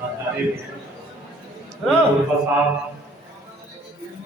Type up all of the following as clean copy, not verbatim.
आचार्य साहब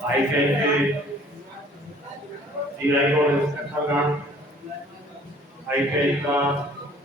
ITI के GI और इंस्ट्रक्टरगण, ITI का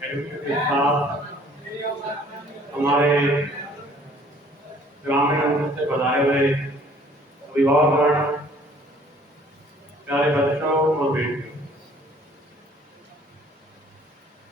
एडमिनिस्ट्रेटिव स्टाफ, हमारे ग्रामीण अंचल से बनाए हुए अभिभावकगण, प्यारे बच्चों और बेटियों,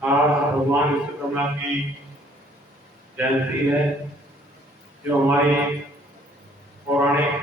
आज भगवान विश्वकर्मा की जयंती है, जो हमारी पौराणिक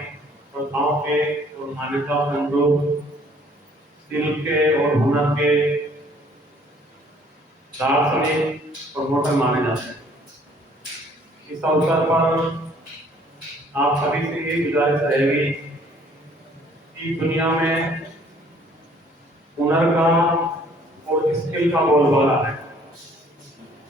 प्रथाओं के और मान्यताओं के अनुरूप शिल्प के और हुनर के दार्शनिक प्रमोटर माने जाते हैं। इस अवसर पर आप सभी से ये गुजारिश रहेगी कि दुनिया में हुनर का और स्किल का बोलबाला है।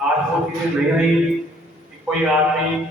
आज वो चीजें नहीं रही कि कोई आदमी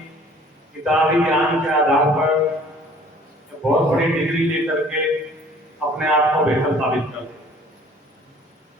किताबी ज्ञान के आधार पर बहुत बड़ी डिग्री लेकर के अपने आप को बेहतर साबित कर दे।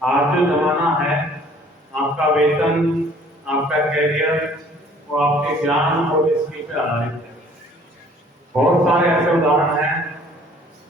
आज जो जमाना है, आपका वेतन, आपका कैरियर और आपके ज्ञान और स्किल पे आधारित है। बहुत सारे ऐसे उदाहरण हैं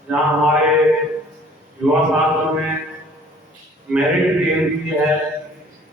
जहां हमारे युवा साथियों ने मेरिट गेन की है,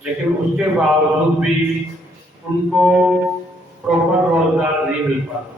लेकिन उसके बावजूद भी उनको प्रॉपर रोजगार नहीं मिल पाता।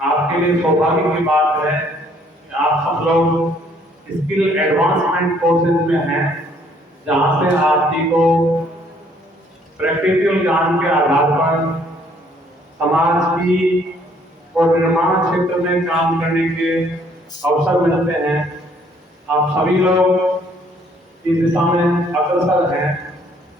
आपके लिए सौभाग्य की बात है कि आप सब लोग स्किल एडवांसमेंट कोर्सेज में हैं, जहां से आप जी को प्रैक्टिकल ज्ञान के आधार पर समाज की और निर्माण क्षेत्र में काम करने के अवसर मिलते हैं। आप सभी लोग इस दिशा में अग्रसर हैं।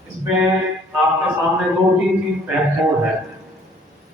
इसमें आपके सामने दो तीन चीज महत्वपूर्ण है।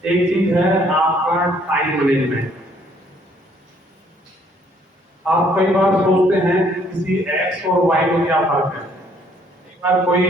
एक चीज है आपका टाइम मैनेजमेंट। आप कई बार सोचते हैं कि किसी एक्स और वाई में क्या फर्क है। एक बार कोई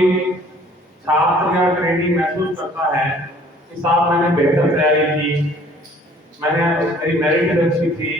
छात्र या ट्रेनी महसूस करता है कि साहब मैंने बेहतर तैयारी की, मेरी मेरिट अच्छी थी,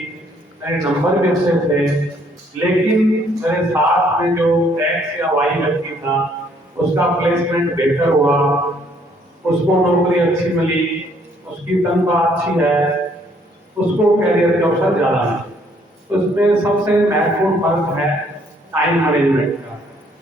मेरे नंबर भी अच्छे थे, लेकिन मेरे साथ में जो एक्स या वाई व्यक्ति था उसका प्लेसमेंट बेहतर हुआ, उसको नौकरी अच्छी मिली, उसकी तनख्वाह अच्छी है, उसको कैरियर के अवसर ज्यादा है। तो इसमें सबसे महत्वपूर्ण फर्क है टाइम मैनेजमेंट का।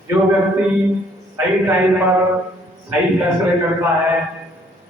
जो व्यक्ति सही टाइम पर सही फैसले करता है,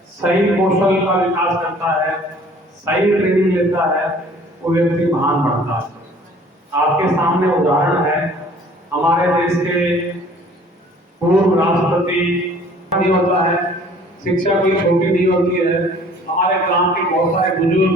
सही कौशल का विकास करता है, सही ट्रेनिंग लेता है, वो व्यक्ति महान बनता है। आपके सामने उदाहरण है हमारे देश के पूर्व राष्ट्रपति नहीं होता है, शिक्षा की छोटी नहीं होती है। हमारे गांव के बहुत सारे बुजुर्ग,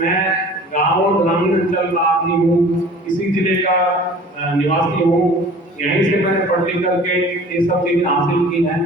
मैं गांव और ग्रामीण अंचल का आदमी हूँ, इसी जिले का निवासी हूँ, यहीं से मैंने पढ़ लिख करके ये सब चीजें हासिल की हैं।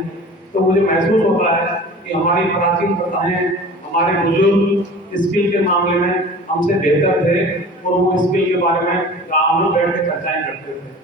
तो मुझे महसूस होता है कि हमारी प्राचीन प्रथाएं, हमारे बुजुर्ग स्किल के मामले में हमसे बेहतर थे और वो स्किल के बारे में गांव में बैठ के चर्चाएं करते थे।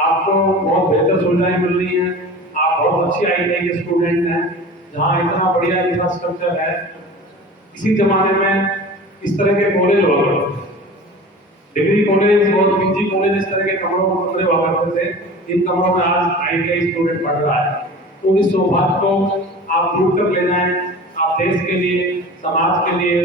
आपको बहुत बेहतर सुविधाएं मिल रही हैं, आप बहुत अच्छी ITI के स्टूडेंट हैं, जहाँ इतना बढ़िया इंफ्रास्ट्रक्चर है। इसी जमाने में इस तरह के कॉलेज हुआ करते थे, डिग्री कॉलेज और PG कॉलेज, इस तरह के कमरों में कमरे हुआ करते थे। इन कमरों में आज ITI स्टूडेंट पढ़ रहा है। तो इस सौभाग्य को आप लूट कर ले जाएं, आप देश के लिए, समाज के लिए,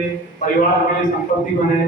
परिवार के लिए संपत्ति बने।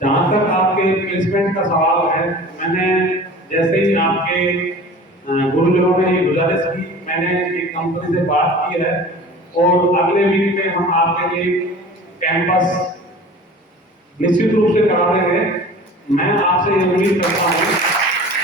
जहां तक आपके प्लेसमेंट का सवाल है, मैंने जैसे ही आपके गुरुजनों ने ये गुजारिश की, मैंने एक कंपनी से बात की है और अगले वीक में हम आपके लिए कैंपस निश्चित रूप से करा रहे हैं। मैं आपसे ये उम्मीद करता हूँ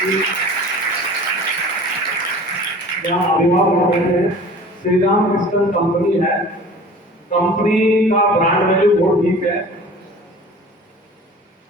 कि यहाँ अभिभावक बैठे हैं, श्री राम कृष्ण कंपनी है, कंपनी का ब्रांड वैल्यू बहुत ठीक है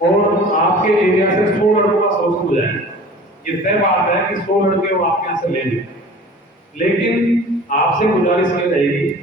और आपके एरिया से 100 लड़कों का सिलेक्शन हो जाएगा। ये तय बात है कि 100 लड़के वो आपके यहाँ से ले लें, लेकिन आपसे गुजारिश ये रहेगी,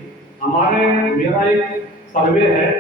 मेरा एक सर्वे है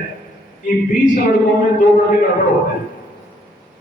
कि 20 लड़कों में 2 लड़के गड़बड़ होते हैं।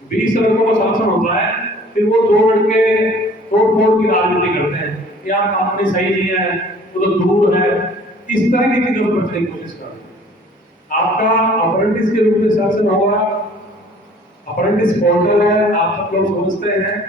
20 लड़कों का सिलेक्शन होता है, फिर वो 2 लड़के तोड़-फोड़ की राजनीति करते हैं, यार कंपनी सही नहीं है, वो तो दूर है। इस तरह की चीजों को बचने की कोशिश करें। आपका अप्रेंटिस के रूप में सिलेक्शन होगा, अप्रेंटिस पोर्टल है, आप सब लोग समझते हैं।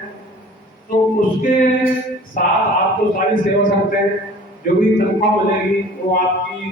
तो उसके साथ आपको सारी सेवा शर्तें, जो भी तनख्वाह मिलेगी वो आपकी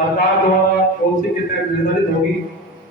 सरकार द्वारा पॉलिसी के तहत निर्धारित होगी,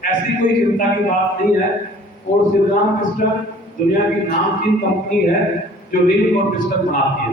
ऐसी कोई चिंता की बात नहीं है। और श्रीराम क्रिस्टल दुनिया की नामचीन कंपनी है जो रिंग और क्रिस्टल बनाती है।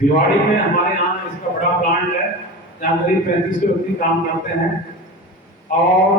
भिवाड़ी में हमारे यहाँ इसका बड़ा प्लांट है जहाँ करीब 35 व्यक्ति काम करते हैं और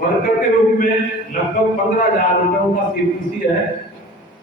वर्कर के रूप में लगभग 15,000 रुपए उनका सीपीसी है।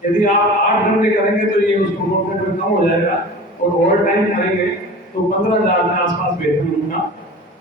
यदि आप 8 घंटे करेंगे तो ये उसको प्रोफिट में कम हो जाएगा और ओवर टाइम करेंगे तो 15,000 के आसपास वेतन उनका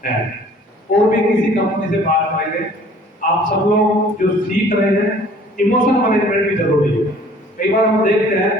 है। और भी किसी कंपनी से बात करेंगे। आप सब लोग जो सीख रहे हैं, इमोशन मैनेजमेंट भी जरूरी है। कई बार हम देखते हैं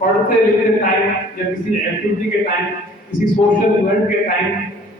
पढ़ते लिखते टाइम या किसी एक्टिविटी के टाइम, किसी सोशल इवेंट के टाइम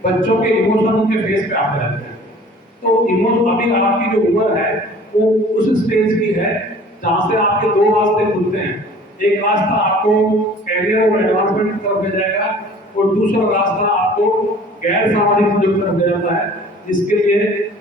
बच्चों के इमोशन उनके फेस पे आते रहते हैं। तो इमोशन, अभी आपकी जो उम्र है वो उस स्टेज की है जहां से आपके दो रास्ते खुलते हैं। एक रास्ता आपको कैरियर और एडवांसमेंट की तरफ ले जाएगा और दूसरा रास्ता आपको गैर सामाजिक चीजों की तरफ ले जाता है, जिसके लिए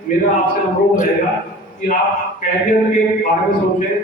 मेरा आपसे अनुरोध रहेगा कि आप कैरियर के बारे में सोचें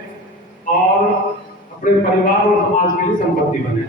और अपने परिवार और समाज के लिए संपत्ति बने।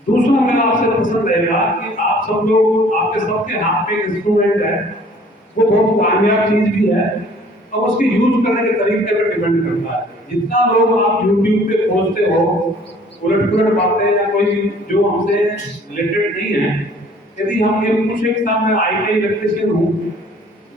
दूसरा मेरा आपसे प्रश्न रहेगा कि आप सब लोग, आपके सबके हाथ में एक इंस्ट्रूमेंट है, वो बहुत कामयाब चीज भी है और उसके यूज करने के तरीके पर डिपेंड करता है। जितना लोग आप YouTube पे खोजते हो उलट-पुलट बातें या कोई जो हमसे रिलेटेड नहीं है, यदि हम ये पूछे कि साहब मैं ITI इलेक्ट्रीशियन हूँ,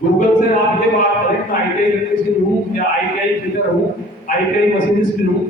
गूगल से आप ये बात करें कि ITI इलेक्ट्रीशियन हूँ या ITI फिटर हूँ, ITI मशीनिस्ट हूँ,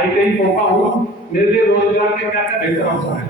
ITI पोपा हूँ, मेरे लिए रोजगार के क्या क्या बेहतर अवसर है,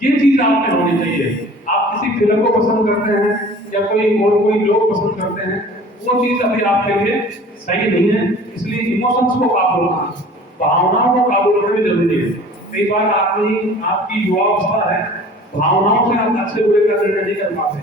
ये चीज आप में होनी चाहिए। आप किसी फिल्म को पसंद करते हैं या कोई लोग पसंद करते हैं, वो चीज अभी आपके लिए सही नहीं है। इसलिए इमोशंस को काबू रखना, भावनाओं को काबू रखना भी जरूरी है। कई बार आपकी युवावस्था है, भावनाओं से आप अच्छे बुरे का निर्णय नहीं कर पाते।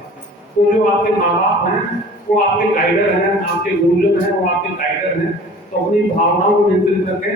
तो जो आपके माँ बाप हैं वो आपके गाइडर हैं, आपके गुरुजन हैं वो आपके गाइडर हैं। तो अपनी भावनाओं को नियंत्रित रखें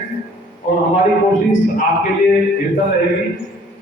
और हमारी कोशिश आपके लिए बेहतर रहेगी।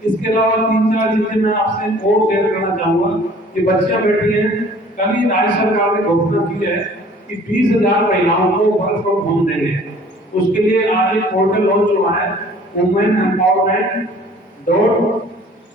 इसके अलावा 3-4 चीजें मैं आपसे और शेयर करना चाहूंगा कि बच्चियां बैठी हैं। कल ही राज्य सरकार ने घोषणा की है कि 20,000 महिलाओं को वर्क फ्रॉम होम देंगे। उसके लिए आज एक पोर्टल लॉन्च हुआ है, वुमेन एम्पावरमेंट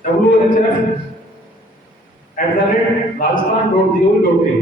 .whf@rajasthan.gov.in।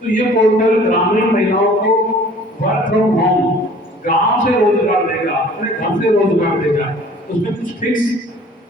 तो ये पोर्टल ग्रामीण महिलाओं को वर्क फ्रॉम होम, गांव से रोजगार देगा, अपने घर से रोजगार देगा। उसमें कुछ फिक्स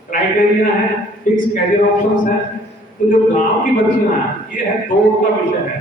क्राइटेरिया है, फिक्स कैरियर ऑप्शंस हैं। तो जो गांव की बच्चियां हैं, ये है दौड़ का विषय है।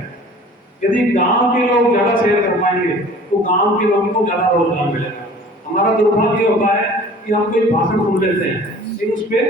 यदि गांव के लोग ज्यादा शेयर कर पाएंगे तो गांव के लोगों को ज्यादा रोजगार मिलेगा। हमारा दुर्भाग्य होता है कि हम कोई भाषण सुन लेते हैं लेकिन उस पर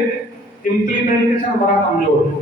इम्प्लीमेंटेशन बड़ा कमजोर है।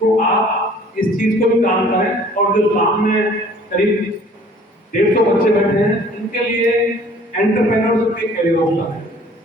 तो आप इस चीज को भी काम करें। और जो सामने करीब 150 बच्चे बैठे हैं, इनके लिए एंटरप्रेन्योरशिप के कैरियर ऑप्शन है।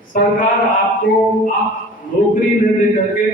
सरकार आपको, आप नौकरी न दे करके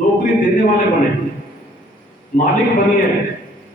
नौकरी देने वाले बने, मालिक बनिए।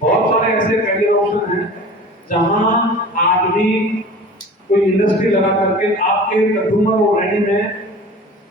बहुत सारे ऐसे कैरियर ऑप्शन हैं जहां आदमी कोई इंडस्ट्री लगा करके, आपके कंज्यूमर और रैनी में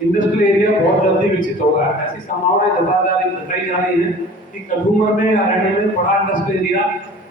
इंडस्ट्रियल एरिया बहुत जल्दी विकसित होगा। ऐसी संभावनाएं जताई जा रही है कि कंज्यूमर में या रैनी में बड़ा इंडस्ट्रियल एरिया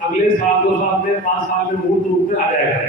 अगले साल, 2 साल में, 5 साल में मूल रूप में आ जाएगा।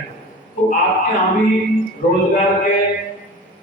तो आपके यहाँ भी रोजगार के,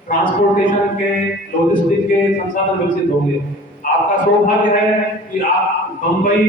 ट्रांसपोर्टेशन के, लॉजिस्टिक के संसाधन विकसित होंगे। आपका सौभाग्य है कि आप बंबई,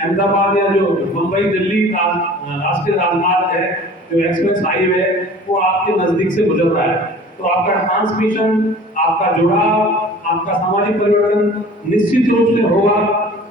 अहमदाबाद या जो बंबई दिल्ली का राष्ट्रीय राजमार्ग है, जो एक्सप्रेस हाईवे है, वो आपके नजदीक से गुजर रहा है। तो आपका ट्रांसमिशन, आपका जुड़ाव, आपका सामाजिक परिवर्तन निश्चित रूप से होगा।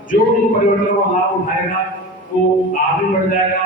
जो परिवर्तन का लाभ उठाएगा वो आगे बढ़ जाएगा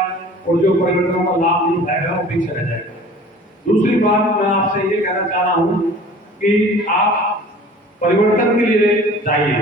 और जो परिवर्तन का लाभ नहीं उठाएगा वो पीछे रह जाएगा। दूसरी बात मैं आपसे ये कहना चाह रहा हूँ कि आप परिवर्तन के लिए जाइए।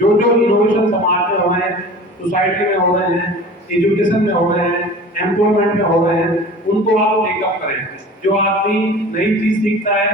जो इनोवेशन समाज में हो रहे हैं, सोसाइटी में हो रहे हैं, एजुकेशन में हो रहे हैं, एम्प्लॉयमेंट में हो रहे हैं, उनको आप टेकअप करें। जो आदमी नई चीज सीखता है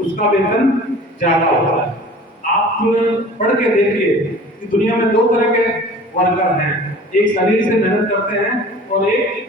उसका वेतन ज्यादा होता है। आप पढ़ के देखिए कि दुनिया में 2 तरह के वर्कर हैं, एक शरीर से मेहनत करते हैं और एक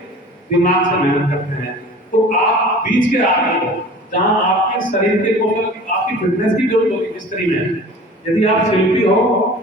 दिमाग से मेहनत करते हैं। तो आप बीच के आदमी हो, जहां आपके शरीर के कौशल, आपकी फिटनेस की जरूरत होगी मिस्त्री में। यदि आप शिल्पी हो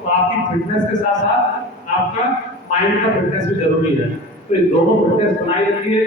तो आपकी फिटनेस के साथ साथ आपका माइंड का फिटनेस भी जरूरी है। तो ये दोनों फिटनेस बनाए रखिए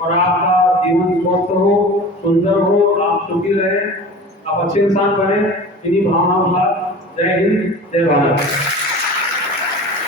और आपका जीवन स्वस्थ हो, सुंदर हो, आप सुखी रहे, आप अच्छे इंसान बने। इन्हीं भावनाओं के साथ जय हिंद, जय भारत।